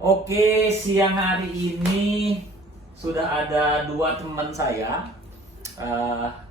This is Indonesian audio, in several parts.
Oke, siang hari ini sudah ada dua teman saya,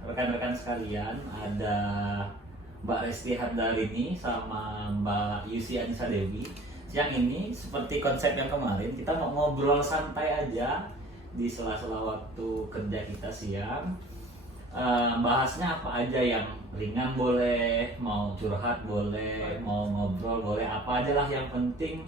rekan-rekan sekalian. Ada Mbak Resti Hardarini sama Mbak Yusi Anissa Dewi. Siang ini seperti konsep yang kemarin, kita mau ngobrol santai aja di sela-sela waktu kerja kita siang. Bahasnya apa aja, yang ringan boleh, mau curhat boleh, mau ngobrol boleh, apa aja lah, yang penting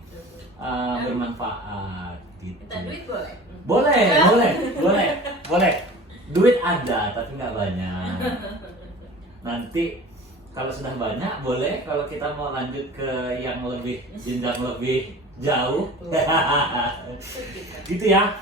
bermanfaat gitu. Minta duit boleh? Boleh. Duit ada tapi nggak banyak. Nanti kalau sudah banyak boleh, kalau kita mau lanjut ke yang lebih jenjang lebih jauh. Gitu ya.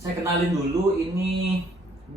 Saya kenalin dulu, ini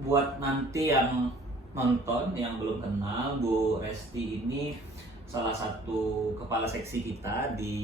buat nanti yang nonton yang belum kenal, Bu Resti ini salah satu kepala seksi kita di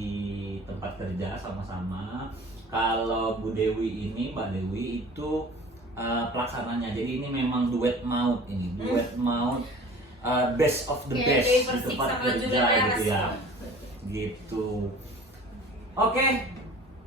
tempat kerja sama-sama. Kalau Bu Dewi ini, Mbak Dewi itu pelaksananya. Jadi ini memang duet maut ini, duet maut, best of the best di tempat kerja gitu ya. Gitu. Oke.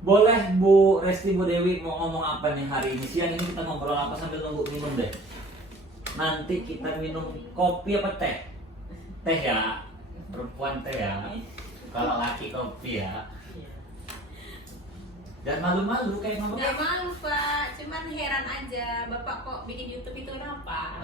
Boleh Bu Resti, Bu Dewi mau ngomong apa nih hari ini? Siang ini kita ngobrol apa sambil nunggu minum deh. Nanti kita minum kopi apa teh? Teh ya, perempuan teh ya. Kalau laki kopi ya. Dan malu-malu kayak ngomong. Gak malu Pak, cuman heran aja Bapak kok bikin YouTube itu kenapa?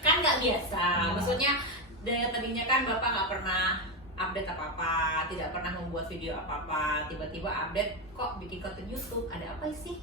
Kan nggak biasa, maksudnya dari tadinya kan Bapak nggak pernah update apa-apa, tidak pernah membuat video apa-apa, tiba-tiba update kok bikin konten YouTube, ada apa sih?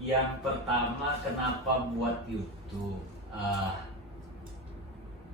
Yang pertama, kenapa buat YouTube?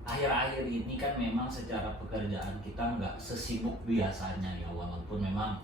Akhir-akhir ini kan memang secara pekerjaan kita nggak sesibuk biasanya ya, walaupun memang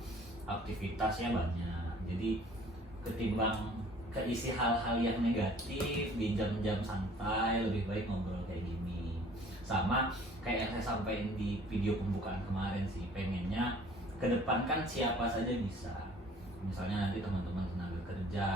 aktivitasnya banyak. Jadi ketimbang keisi hal-hal yang negatif di jam-jam santai, lebih baik ngobrol kayak gini. Sama kayak yang saya sampaikan di video pembukaan kemarin sih, pengennya ke depan kan siapa saja bisa. Misalnya nanti teman-teman tenaga kerja,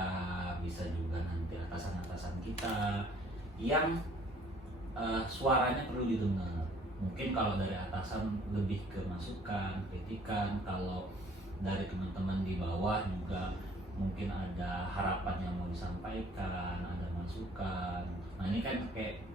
bisa juga nanti atasan-atasan kita yang suaranya perlu didengar. Mungkin kalau dari atasan lebih ke masukan, kritikan, kalau dari teman-teman di bawah juga mungkin ada harapan yang mau disampaikan, ada masukan. Nah ini kan kayak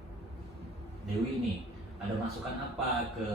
Dewi nih, ada masukan apa ke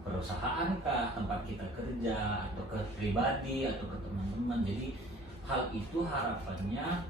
perusahaan kah, tempat kita kerja, atau ke pribadi, atau ke teman-teman. Jadi hal itu harapannya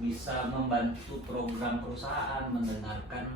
bisa membantu program perusahaan mendengarkan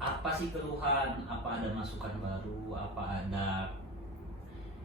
apa sih keluhan, apa ada masukan baru, apa ada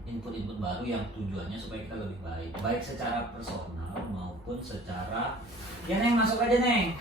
input-input baru yang tujuannya supaya kita lebih baik, baik secara personal maupun secara, ya Neng masuk aja Neng,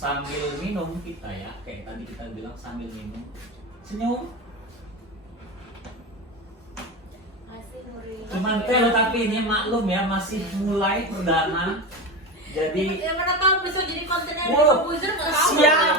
sambil minum kita ya, kayak tadi kita bilang sambil minum, senyum. Cuman teh tapi ini maklum ya, masih mulai perdana. Jadi ya mana tahu besok jadi kontennya wow, buzzer nggak tahu. siap.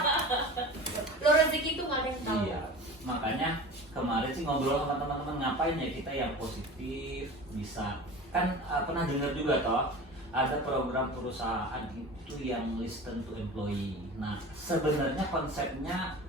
Lo rezeki itu nggak ada yang tahu. Iya, makanya kemarin sih ngobrol sama teman-teman, ngapain ya kita yang positif, bisa kan pernah dengar juga toh ada program perusahaan itu yang listen to employee. Nah sebenarnya konsepnya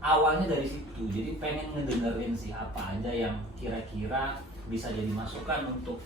awalnya dari situ, jadi pengen ngedengerin sih apa aja yang kira-kira bisa jadi masukan untuk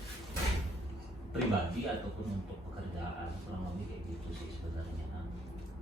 pribadi ataupun untuk pekerjaan, kurang lebih kayak gitu sih sebenarnya. Nah,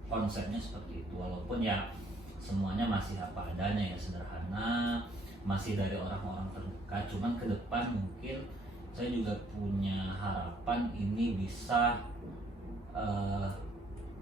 konsepnya seperti itu, walaupun ya semuanya masih apa adanya ya, sederhana, masih dari orang-orang terdekat. Cuman ke depan mungkin saya juga punya harapan ini bisa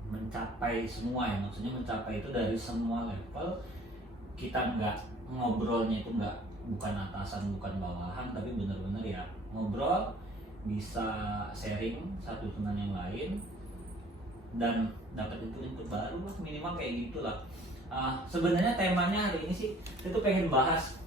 mencapai semua ya, maksudnya mencapai itu dari semua level. Kita nggak ngobrolnya itu nggak, bukan atasan bukan bawahan, tapi benar-benar ya ngobrol, bisa sharing satu dengan yang lain dan dapat input baru lah, minimal kayak gitulah. Sebenarnya temanya hari ini sih saya tuh pengen bahas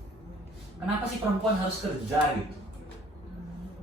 kenapa sih perempuan harus kerja gitu.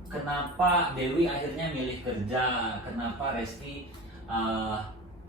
Kenapa Dewi akhirnya milih kerja, kenapa Resti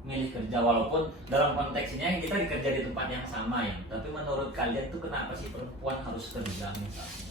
milih kerja, walaupun dalam konteksnya kita dikerja di tempat yang sama ya, tapi menurut kalian tuh kenapa sih perempuan harus kerja misalnya?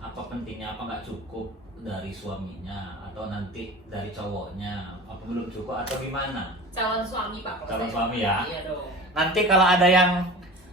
Apa pentingnya, apa nggak cukup dari suaminya, atau nanti dari cowoknya, apa belum cukup atau gimana? Calon suami Pak. Calon suami ya. Iya dong. Nanti kalau ada yang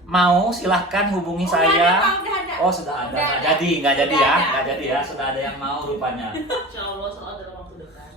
mau silahkan hubungi saya. Udah ada. Oh sudah ada, Udah nggak ada. jadi Udah ya, ada. nggak jadi ya, sudah ada yang mau rupanya. Insya Allah soal dalam waktu dekat.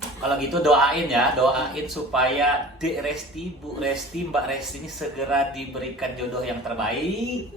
Kalau gitu doain ya, doain supaya Dek Resti, Bu Resti, Mbak Resti ini segera diberikan jodoh yang terbaik.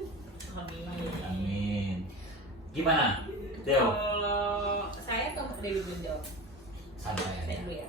Amin. Amin. Gimana, Deo? Kalau saya ke Dewi Bunda, Santai saya ya. dulu ya.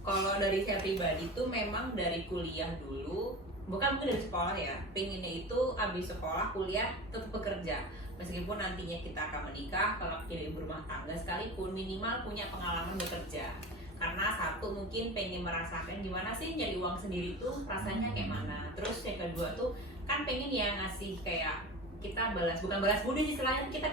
Kalau dari saya pribadi tuh memang dari kuliah dulu, bukan mungkin dari sekolah ya, pengennya itu habis sekolah kuliah tetap bekerja. Meskipun nantinya kita akan menikah, kalau jadi ibu rumah tangga sekalipun minimal punya pengalaman bekerja. Karena satu mungkin pengen merasakan gimana sih nyari uang sendiri tuh rasanya kayak mana. Terus yang kedua tuh kan pengen ya ngasih kayak kita bukan balas budi sih, istilahnya kita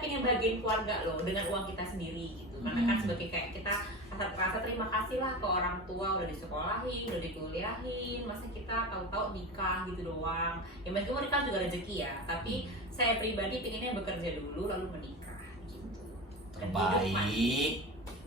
pengen bagian keluarga loh dengan uang kita sendiri gitu. Karena kan sebagai kayak kita rasa terima kasih lah ke orang tua udah disekolahin, udah dikuliahin, masa kita tahu-tahu nikah gitu doang. Ya meskipun nikah juga rezeki ya, tapi saya pribadi pengennya bekerja dulu lalu menikah gitu. Dan hidup mandiri. Terbaik.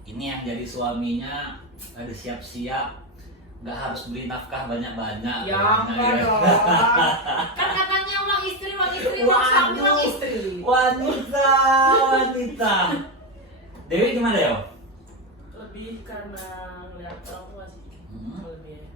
Ini yang jadi suaminya ada siap-siap, nggak harus beli nafkah banyak-banyak. Ya Nah, enggak ya. dong. Kan katanya uang istri, uang suami, uang istri. Wanita. Dewi gimana ya? Lebih karena ngeliat orang tua sih. Hmm. Lebih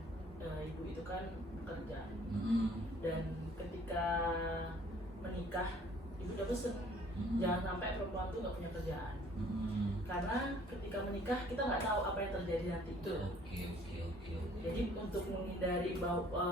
ibu itu kan bekerja Hmm. dan ketika menikah ibu udah pesen Hmm. jangan sampai perempuan tuh nggak punya kerjaan. Hmm. Karena ketika menikah kita nggak tahu apa yang terjadi nanti. Oke. Jadi untuk menghindari bahwa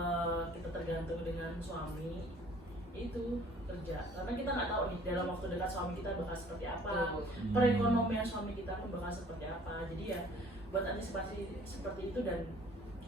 kita tergantung dengan suami itu kerja, karena kita nggak tahu nih dalam waktu dekat suami kita bakal seperti apa, perekonomian suami kita pun bakal seperti apa. Jadi ya buat antisipasi seperti itu dan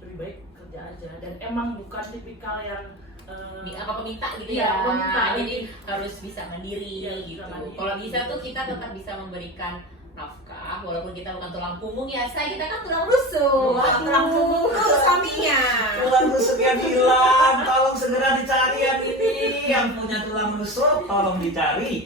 lebih baik kerja aja. Dan emang bukan tipikal yang Peminta gitu Iya, ya. peminta. Jadi harus bisa mandiri Iya, gitu. bisa mandiri. Kalau bisa tuh kita tetap bisa memberikan nafkah walaupun kita bukan tulang punggung ya, saya kita kan tulang rusuk. Waduh. Tulang punggung tuh suaminya. Tulang rusuk yang hilang, tolong segera dicari yang ini. Yang punya tulang rusuk, tolong dicari.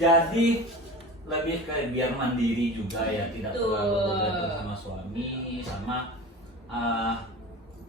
Jadi lebih ke biar mandiri juga ya, tidak terlalu Betul. bergantung sama suami, sama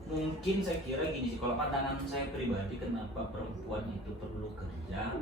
mungkin saya kira gini sih, kalau pandangan saya pribadi kenapa perempuan itu perlu kerja,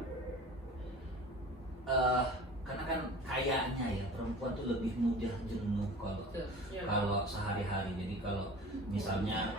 karena kan kayaknya ya perempuan tuh lebih mudah jenuh kalau ya, kalau sehari-hari. Jadi kalau misalnya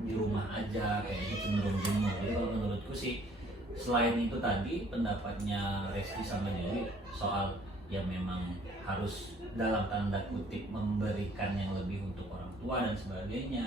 di rumah aja kayaknya cenderung jenuh. Jadi kalau menurutku sih, selain itu tadi pendapatnya Resti sama Dewi soal ya memang harus dalam tanda kutip memberikan yang lebih untuk orang tua dan sebagainya,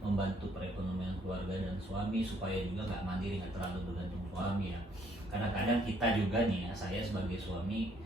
membantu perekonomian keluarga dan suami supaya juga nggak mandiri, nggak terlalu bergantung suami ya. Karena kadang kita juga nih ya, saya sebagai suami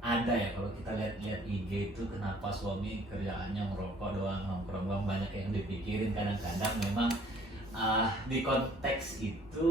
ada ya kalau kita lihat-lihat IG itu kenapa suami kerjaannya ngerokok doang, nongkrong doang, banyak yang dipikirin. Kadang-kadang memang di konteks itu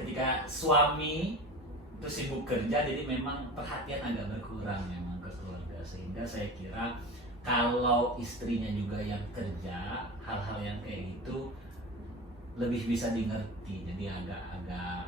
ketika suami itu sibuk kerja, jadi memang perhatian agak berkurang memang ke keluarga. Sehingga saya kira kalau istrinya juga yang kerja, hal-hal yang kayak gitu lebih bisa dimengerti. Jadi agak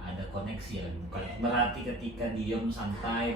ada koneksi ya. Bukan berarti ketika diem santai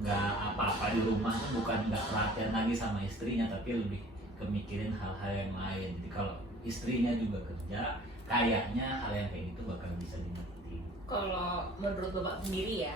nggak apa-apa di rumah, bukan nggak perhatian lagi sama istrinya, tapi lebih kemikirin hal-hal yang lain. Jadi kalau istrinya juga kerja, kayaknya hal yang kayak gitu bakal bisa dimengerti. Kalau menurut Bapak sendiri ya,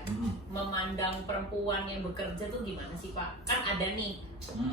memandang perempuan yang bekerja tuh gimana sih Pak? Kan ada nih,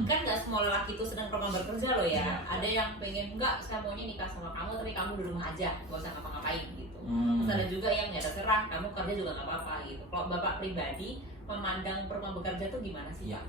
kan nggak semua lelaki itu sedang perempuan bekerja loh ya. Iya. Ada yang pengen, enggak, saya maunya nikah sama kamu tapi kamu di rumah aja, gak usah ngapa-ngapain gitu. Terus ada juga yang ya terserah, kamu kerja juga nggak apa-apa gitu. Kalau Bapak pribadi memandang perempuan bekerja tuh gimana sih? Ya,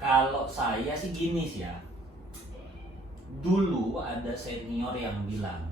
kalau saya sih gini sih ya. Dulu ada senior yang bilang,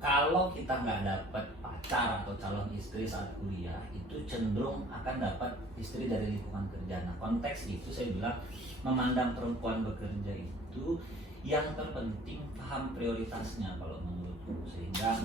kalau kita nggak dapat pacar atau calon istri saat kuliah, itu cenderung akan dapat istri dari lingkungan kerja. Nah, konteks itu saya bilang memandang perempuan bekerja itu yang terpenting paham prioritasnya kalau menurutku. Sehingga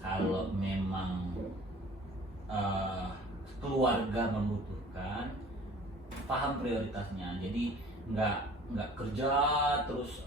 kalau memang keluarga membutuhkan, paham prioritasnya. Jadi nggak kerja terus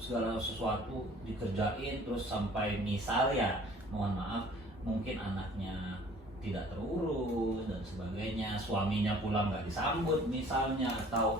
segala sesuatu dikerjain terus sampai misal ya, mohon maaf, mungkin anaknya tidak terurus dan sebagainya, suaminya pulang nggak disambut misalnya, atau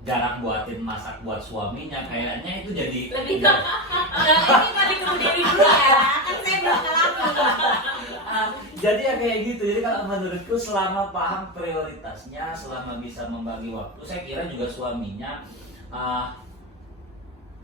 jarang buatin masak buat suaminya, kayaknya itu jadi Lebih ke ini balik ke Dewi dulu ya, kan saya belum ngalamin. jadi ya kayak gitu. Jadi kalau menurutku selama paham prioritasnya, selama bisa membagi waktu, saya kira juga suaminya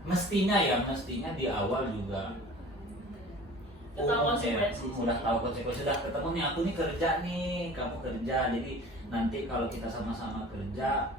mestinya di awal juga Tahu konsekuensi. udah tahu konsekuensi, udah ketemu nih, aku nih kerja nih, kamu kerja, jadi nanti kalau kita sama-sama kerja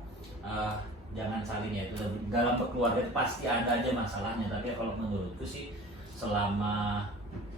jangan saling, ya itu dalam keluarga itu pasti ada aja masalahnya. Tapi kalau menurutku sih selama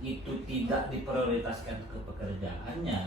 itu tidak diprioritaskan ke pekerjaannya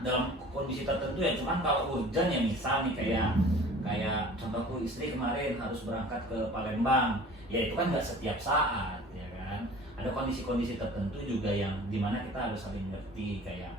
dalam kondisi tertentu ya, cuman kalau urgent ya misal nih kayak contohku, istri kemarin harus berangkat ke Palembang, ya itu kan nggak setiap saat ya kan. Ada kondisi-kondisi tertentu juga yang dimana kita harus saling ngerti, kayak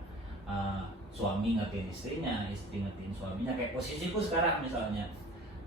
suami ngertiin istrinya, istri ngertiin suaminya. Kayak posisiku sekarang misalnya,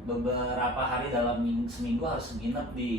beberapa hari dalam seminggu harus nginep di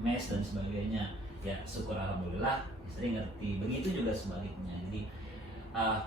mes dan sebagainya, ya syukur alhamdulillah istri ngerti. Begitu juga sebaliknya. Jadi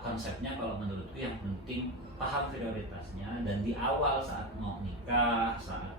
konsepnya kalau menurutku yang penting paham prioritasnya, dan di awal saat mau nikah, saat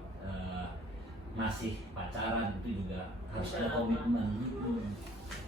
masih pacaran itu juga harus ada komitmen.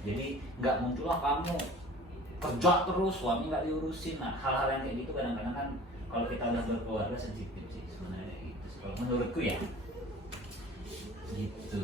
Jadi nggak muncul kamu kerja terus, suami nggak diurusin. Nah, hal-hal yang kayak gitu kadang-kadang kan kalau kita udah berkeluarga sensitif sih sebenarnya gitu. Kalau menurutku ya gitu.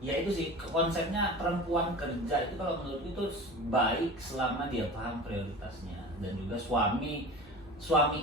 Ya itu sih konsepnya, perempuan kerja itu kalau menurutku itu baik selama dia paham prioritasnya. Dan juga suami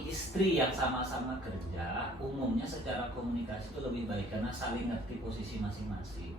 istri yang sama-sama kerja umumnya secara komunikasi itu lebih baik karena saling ngerti posisi masing-masing.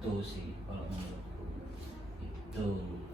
Itu sih kalau menurutku. Itu.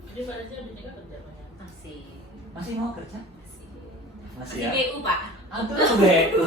Jadi pada sih abis nikah kerja banyak. Masih mau kerja? Masih ya? BU Pak. Aduh, BU.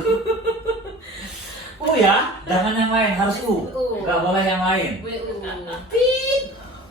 Ya, jangan yang lain, harus U. Nggak boleh yang lain. BU.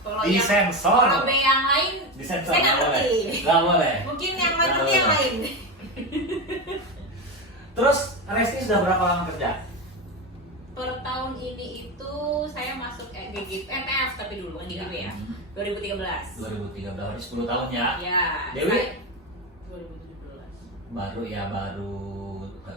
Kalau Di yang sensor. kalau B yang lain, Di sensor saya nggak nggak boleh. ngerti. Nggak boleh. Mungkin yang lain, Nggak tapi yang boleh. lain. Terus Resti sudah berapa lama kerja? Per tahun ini itu saya masuk GGF tapi dulu kan GGP ya. 2013. 2013, berarti 10 tahun ya? Ya. Dewi? saya- 2017.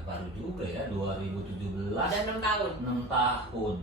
Baru juga ya, 2017. Udah 6 tahun. 6 tahun.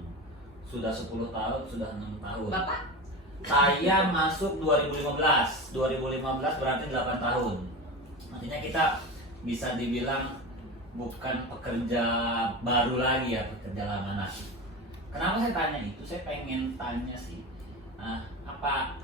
Sudah 10 tahun, sudah 6 tahun. Bapak? Saya masuk 2015. 2015 berarti 8 tahun. Artinya kita bisa dibilang bukan pekerja baru lagi ya, pekerja lama. Nah, kenapa saya tanya itu? Saya pengen tanya sih, apa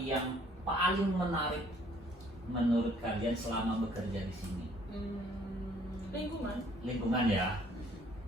yang paling menarik menurut kalian selama bekerja di sini? Lingkungan ya.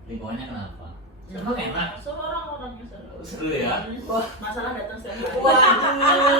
Lingkungannya kenapa? Emang enak. Seru orang-orangnya seru. Seru ya. Wah. Masalah datang setiap hari.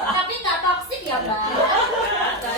Tapi nggak toksik ya, Mbak? Enggak.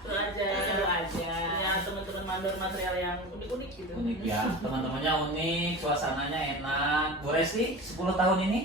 Seru aja. Seru aja. Ya teman-teman mandor material yang unik-unik gitu. Unik ya. Teman-temannya unik, suasananya enak. Bu Resti 10 tahun ini?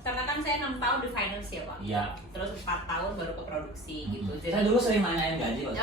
Karena kan saya 6 tahun di finance ya Pak. Iya. Terus 4 tahun baru ke produksi gitu. Jadi Saya dulu sering nanyain gaji kok.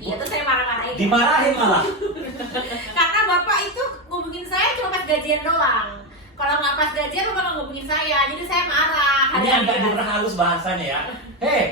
iya tuh saya marah-marahin. Dimarahin malah. Karena Bapak itu ngomongin saya cuma pas gajian doang. Kalau nggak pas gajian Bapak nggak ngomongin saya. Jadi saya marah. Ini agak diperhalus bahasanya ya. Hei,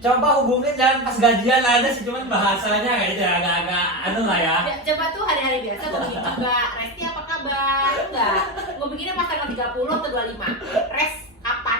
coba hubungin jangan pas gajian aja sih, cuman bahasanya kayak gitu agak-agak anu lah ya. Coba tuh hari-hari biasa ngomongin juga. Resti apa kabar? Enggak. Ngomonginnya pas tanggal 30 atau 25. Res kapan?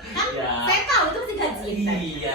Kan Ya. saya tahu itu mesti gajian. Iya.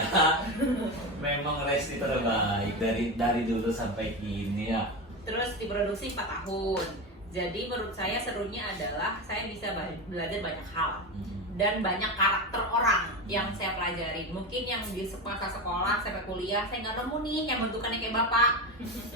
Memang Resti terbaik dari dulu sampai kini ya. Terus di produksi 4 tahun. Jadi menurut saya serunya adalah saya bisa belajar banyak hal dan banyak karakter orang yang saya pelajari. Mungkin yang di masa sekolah sampai kuliah saya nggak nemu nih yang bentukannya kayak bapak.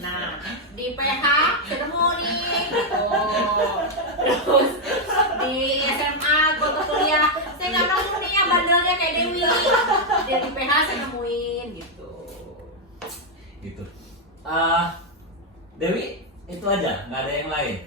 Nah di PH saya nemu nih gitu. Terus di SMA gue ke kuliah saya nggak nemu nih yang bandelnya kayak Dewi. Dia di PH saya nemuin gitu. Gitu. Dewi itu aja, nggak ada yang lain.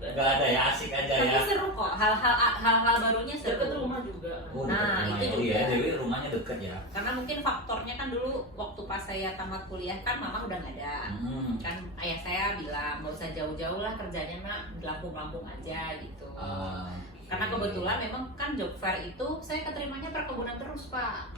Nggak ada ya, asik aja Tapi ya. seru kok, hal-hal barunya seru. Dekat rumah juga. Oh, Nah, dekat itu rumah. Iya, juga. Dewi rumahnya deket ya. Karena mungkin faktornya kan dulu waktu pas saya tamat kuliah kan mama udah nggak ada. Kan ayah saya bilang nggak usah jauh-jauh lah kerjanya nak di Lampung-Lampung aja gitu. Karena kebetulan memang kan job fair itu saya keterimanya perkebunan terus Pak.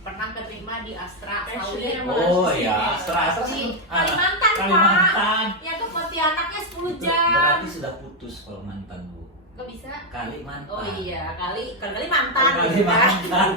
pernah keterima di Astra Passion Saudi. yang Oh ya, Astra Di Kalimantan, Kalimantan. Pak. Yang ke Pontianaknya 10 jam. Berarti sudah putus kalau mantan, Bu. Kok bisa? Kalimantan. Oh iya, Kalimantan. Kalimantan.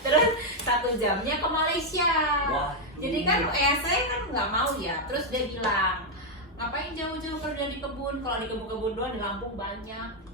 Terus 1 jamnya ke Malaysia. Wah. Jadi kan saya kan nggak mau ya. Terus dia bilang, ngapain jauh-jauh kerja di kebun? Kalau di kebun-kebun doang di Lampung banyak.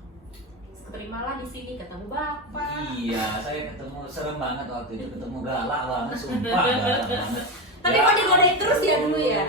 Terimalah di sini, ketemu bapak. Iya, saya ketemu serem banget waktu itu, ketemu galak banget, sumpah galak banget. Tapi kok digodain terus ya dulu ya?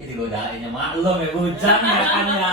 Ini godainnya maklum ya, bujang ya kan ya.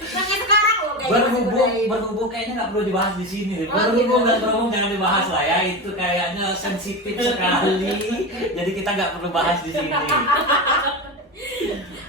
Yang sekarang loh kayaknya Berhubung kayaknya nggak perlu dibahas di sini. Oh, Berhubung gitu. nggak berhubung jangan dibahas lah ya, itu kayaknya sensitif sekali. Jadi kita nggak perlu bahas di sini.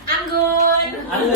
Anggun. Halo.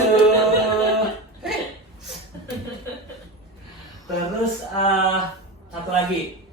Terus satu lagi,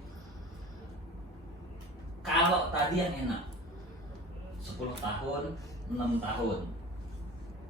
kalau tadi yang enak 10 tahun, 6 tahun,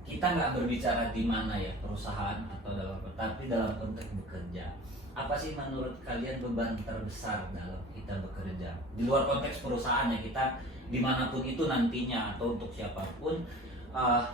kita nggak berbicara di mana ya perusahaan atau dalam, tapi dalam konteks bekerja. Apa sih menurut kalian beban terbesar dalam kita bekerja di luar konteks perusahaan ya, kita dimanapun itu nantinya atau untuk siapapun,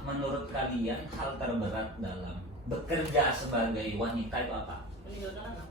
menurut kalian hal terberat dalam bekerja sebagai wanita itu apa? Meninggalkan anak.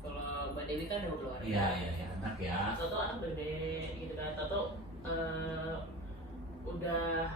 Kalau Mbak Dewi kan udah keluarga. Iya, anak ya. Atau anak gede gitu kan, atau udah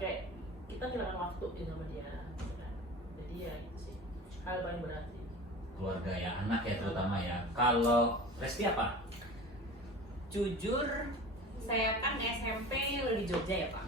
kayak kita kehilangan waktu di sama dia gitu kan. Jadi ya itu sih hal paling berat sih. Keluarga ya, anak ya terutama ya. Kalau Resti apa? Jujur, saya kan SMP di Jogja ya Pak.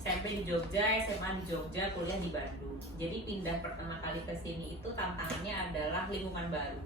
SMP di Jogja, SMA di Jogja, kuliah di Bandung. Jadi pindah pertama kali ke sini itu tantangannya adalah lingkungan baru.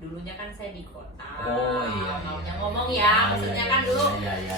Dulunya kan saya di kota. Oh iya. Maunya ngomong ya, maksudnya kan dulu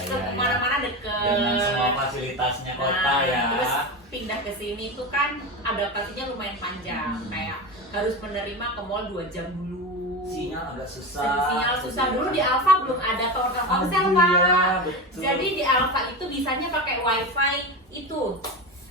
kemana-mana deket. Dengan semua fasilitasnya kota ya. Terus pindah ke sini tuh kan adaptasinya lumayan panjang. Kayak harus menerima ke mall 2 jam dulu. Sinyal agak susah. Sinyal susah dulu di Alfa belum ada tower Telkomsel Aduh, Pak. iya, betul. Jadi di Alfa itu bisanya pakai wifi itu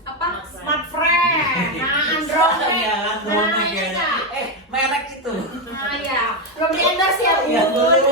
apa Smart smart friend, nah Android, Iya, Android nah ya. ya, Merek itu. nah ya, belum di endorse ya Ya Bun.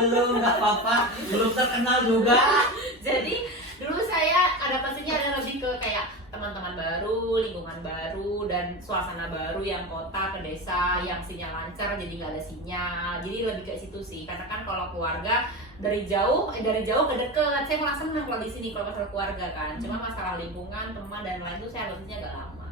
belum nggak apa-apa, belum terkenal juga. Jadi dulu saya adaptasinya ada lebih ke kayak teman-teman baru, lingkungan baru, dan suasana baru yang kota ke desa, yang sinyal lancar jadi nggak ada sinyal. Jadi lebih ke situ sih. Karena kan kalau keluarga dari jauh ke deket, saya malah senang kalau di sini kalau masalah keluarga kan. Cuma masalah lingkungan, teman dan lain itu saya adaptasinya agak lama.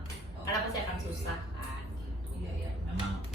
Karena pasti akan susah kan. Iya,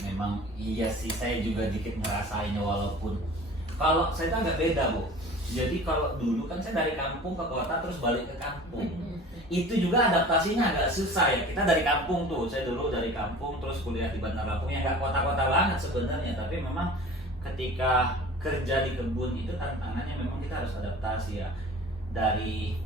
memang iya sih, saya juga dikit ngerasainnya walaupun kalau saya tuh agak beda, Bu. Jadi kalau dulu kan saya dari kampung ke kota terus balik ke kampung. Itu juga adaptasinya agak susah ya. Kita dari kampung tuh, saya dulu dari kampung terus kuliah di Bandar Lampung yang nggak kota-kota banget sebenarnya, tapi memang ketika kerja di kebun itu tantangannya memang kita harus adaptasi ya. Dari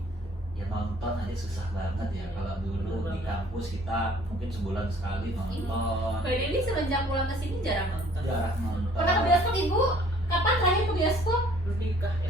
ya nonton aja susah banget ya. Kalau dulu di kampus kita mungkin sebulan sekali nonton. Mbak Dewi semenjak pulang ke sini jarang nonton. Jarang nonton. Pernah ke bioskop Ibu? Kapan terakhir ke bioskop? Belum nikah ya.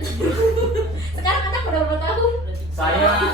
Sekarang anak udah berapa tahun? Saya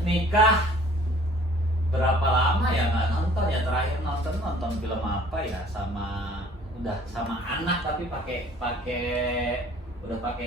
nikah berapa lama ya nggak nonton ya, terakhir nonton film apa ya, sama anak tapi pakai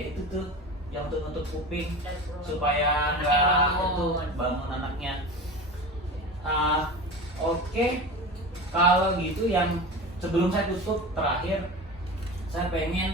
itu tuh yang untuk nutup kuping supaya nggak itu bangun anaknya. Oke. Kalau gitu yang sebelum saya tutup terakhir saya pengen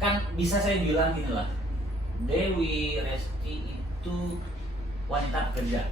kan bisa saya bilang gini lah, Dewi Resti itu wanita pekerja.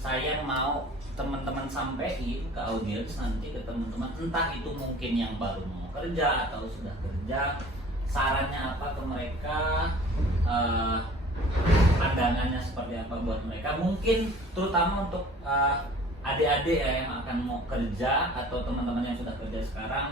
Saya mau teman-teman sampaikan ke audiens nanti, ke teman-teman, entah itu mungkin yang baru mau kerja atau sudah kerja, sarannya apa ke mereka, pandangannya seperti apa buat mereka, mungkin terutama untuk adik-adik ya yang akan mau kerja atau teman-teman yang sudah kerja sekarang,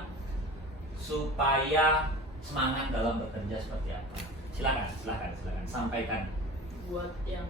supaya semangat dalam bekerja seperti apa. Silakan sampaikan. Buat yang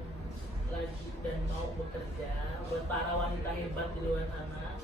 lagi dan mau bekerja, buat para wanita hebat di luar sana,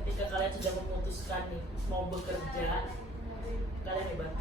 ketika kalian sudah memutuskan nih mau bekerja, kalian hebat.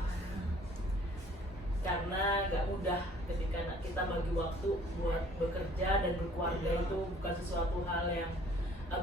Karena gak mudah ketika kita bagi waktu buat bekerja dan berkeluarga, itu bukan sesuatu hal yang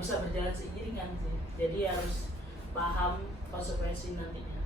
bisa berjalan seiringan sih. Jadi harus paham konsekuensi nantinya.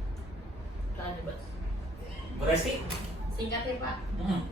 Nggak ada, Bas. Bu Resti? Singkat ya Pak,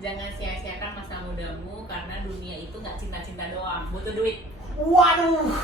jangan sia-siakan masa mudamu karena dunia itu nggak cinta-cinta doang, butuh duit. Waduh,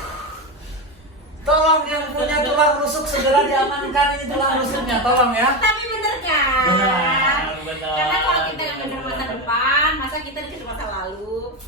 tolong yang punya tulang rusuk segera diamankan ini tulang rusuknya, tolong ya. Tapi bener kan? Benar. Karena kalau kita nggak bener masa depan, masa kita dikejar masa lalu?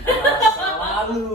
Masa lalu.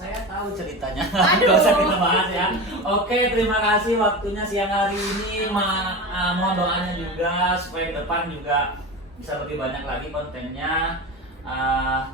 Saya tahu ceritanya. Nggak usah kita bahas ya. Oke, terima kasih waktunya siang hari ini. Mohon doanya juga supaya ke depan juga bisa lebih banyak lagi kontennya.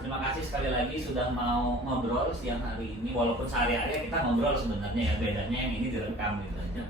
Terima kasih sekali lagi sudah mau ngobrol siang hari ini. Walaupun sehari-hari kita ngobrol sebenarnya ya, bedanya yang ini direkam gitu aja.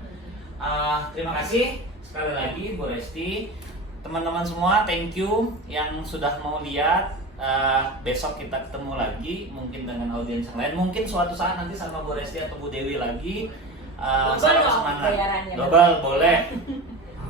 Terima kasih sekali lagi Bu Resti. Teman-teman semua, thank you yang sudah mau lihat. Besok kita ketemu lagi mungkin dengan audiens yang lain, mungkin suatu saat nanti sama Bu Resti atau Bu Dewi lagi. Double dong Semangat bayarannya. double boleh.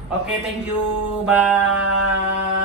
Oke, thank you, bye.